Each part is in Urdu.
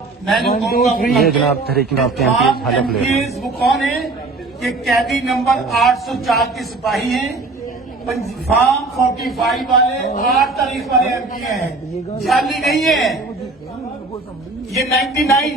میں نے یہ جناب تحریک انصاف کے ایم پی وہ کون ہے؟ یہ قیدی نمبر 804 کے سپاہی ہیں، فارم 45 والے 8 تاریخ والے ایم پی ہیں، جعلی نہیں ہے۔ یہ 99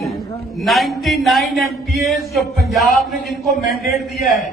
ایم پی ایز جو پنجاب نے جن کو مینڈیٹ دیا ہے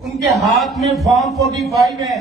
ان کے ہاتھ میں فارم 45 ہے۔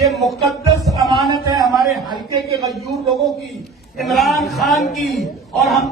یہ مقدس امانت ہے ہمارے حلقے کے غیور لوگوں کی، عمران خان کی، اور ہم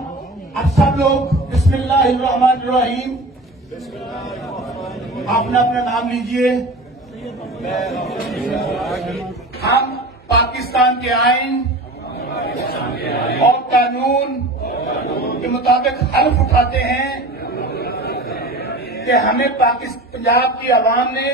اب سب لوگ بسم اللہ الرحمن الرحیم اپنا اپنا نام لیجئے۔ ہم پاکستان کے آئین اور قانون کے مطابق حلف اٹھاتے ہیں کہ ہمیں پنجاب کی عوام نے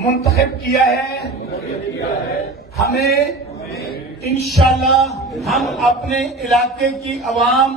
منتخب کیا ہے، ہمیں انشاءاللہ ہم اپنے علاقے کی عوام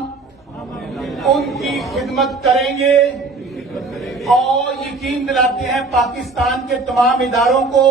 ان کی خدمت کریں گے، اور یقین دلاتے ہیں پاکستان کے تمام اداروں کو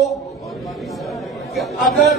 کہ اگر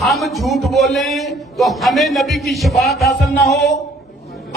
ہم جھوٹ بولیں تو ہمیں نبی کی شفاعت حاصل نہ ہو،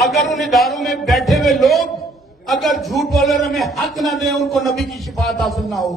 اگر ان اداروں میں بیٹھے ہوئے لوگ اگر جھوٹ بولے اور ہمیں حق نہ دیں ان کو نبی کی شفاعت حاصل نہ ہو۔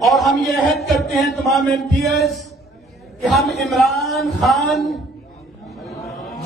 اور ہم یہ عہد کرتے ہیں تمام ایم پی ایس کہ ہم عمران خان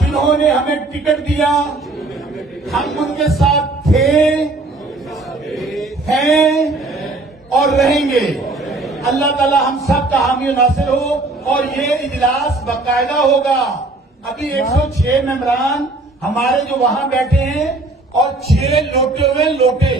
جنہوں نے ہمیں ٹکٹ دیا ہم ان کے ساتھ تھے، ہیں اور رہیں گے۔ اللہ تعالی ہم سب کا حامی و ناصر ہو، اور یہ اجلاس باقاعدہ ہوگا۔ ابھی 106 ممبران ہمارے جو وہاں بیٹھے ہیں اور 6 لوٹے ہوئے لوٹے،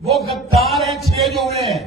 وہ غدار ہیں 6 جو ہوئے ہیں،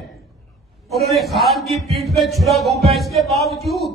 انہوں نے خان کی پیٹھ پہ چھرا گھونپا۔ اس کے باوجود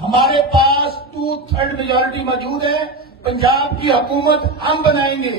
ہمارے پاس 2/3 میجورٹی موجود ہے۔ پنجاب کی حکومت ہم بنائیں گے،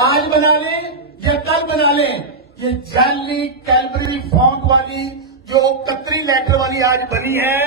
آج بنا لیں یا کل بنا لیں۔ یہ جعلی کیلبری فونک والی جو قطری لیٹر والی آج بنی ہے،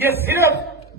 یہ صرف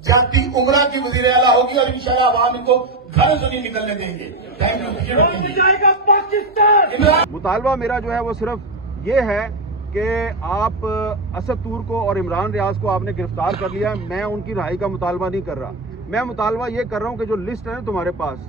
جاتی عمرہ کی وزیر اعلیٰ ہوگی، اور انشاءاللہ عوام ان کو گھر سے نہیں نکلنے دیں گے۔ Thank you. مطالبہ میرا جو ہے وہ صرف یہ ہے کہ آپ اسد تور کو اور عمران ریاض کو آپ نے گرفتار کر لیا ہے، میں ان کی رہائی کا مطالبہ نہیں کر رہا۔ میں مطالبہ یہ کر رہا ہوں کہ جو لسٹ ہے نا تمہارے پاس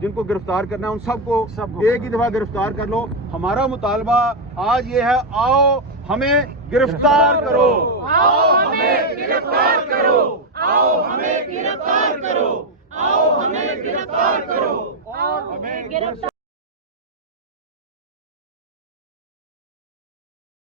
جن کو گرفتار کرنا ہے ان سب کو ایک ہی دفعہ گرفتار کر لو۔ ہمارا مطالبہ آج یہ ہے، آؤ ہمیں گرفتار کرو، آؤ ہمیں گرفتار کرو، آؤ ہمیں گرفتار کرو، آؤ ہمیں گرفتار کرو، آؤ ہمیں گرفتار